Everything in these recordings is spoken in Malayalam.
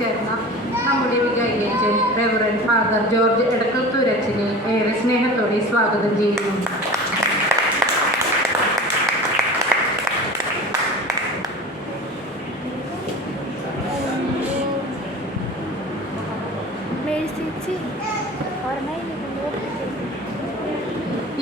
എത്തിച്ചേർന്ന നമ്മുടെ വികാരിയച്ഛൻ റെവറൻ ഫാദർ ജോർജ് എടക്കൽത്തൂരച്ഛനെ ഏറെ സ്നേഹത്തോടെ സ്വാഗതം ചെയ്യുന്നു.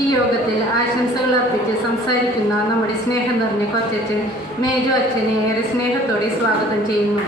ഈ യോഗത്തിൽ ആശംസകൾ അർപ്പിച്ച് സംസാരിക്കുന്ന നമ്മുടെ സ്നേഹം നിറഞ്ഞ കൊച്ചച്ഛൻ മേജു അച്ഛനെ ഏറെ സ്നേഹത്തോടെ സ്വാഗതം ചെയ്യുന്നു.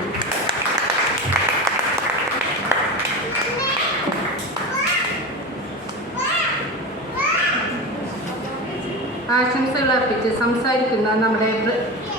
ആശംസകൾ അർപ്പിച്ച് സംസാരിക്കുന്ന നമ്മുടെ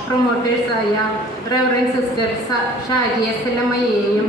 പ്രൊമോട്ടേഴ്സായ റെവറൻ സിസ്റ്റർ ഷാജി എസ്എൽഎംഐയെയും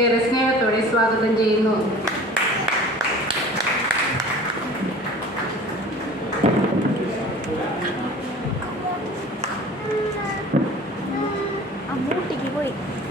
ഏറെ സ്നേഹത്തോടെ സ്വാഗതം ചെയ്യുന്നു.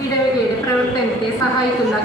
ഇടവകയുടെ പ്രവർത്തനത്തെ സഹായിക്കുന്ന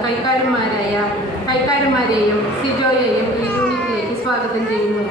കൈക്കാരന്മാരെയും സിജോയെയും ഈ യൂണിറ്റിലേക്ക് സ്വാഗതം ചെയ്യുന്നു.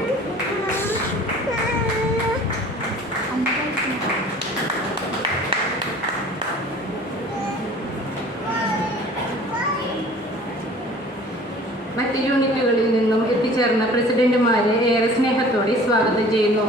മറ്റ് യൂണിറ്റുകളിൽ നിന്നും എത്തിച്ചേർന്ന പ്രസിഡന്റുമാരെ ഏറെ സ്നേഹത്തോടെ സ്വാഗതം ചെയ്യുന്നു.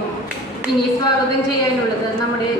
ഇനി സ്വാഗതം ചെയ്യാനുള്ളത് നമ്മുടെ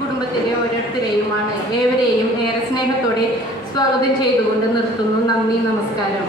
കുടുംബത്തിലെ ഓരോരുത്തരെയുമാണ്. ഏവരെയും ഏറെ സ്നേഹത്തോടെ സ്വാഗതം ചെയ്തുകൊണ്ട് നിർത്തുന്നു. നന്ദി, നമസ്കാരം.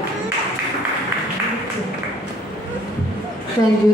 Thank you.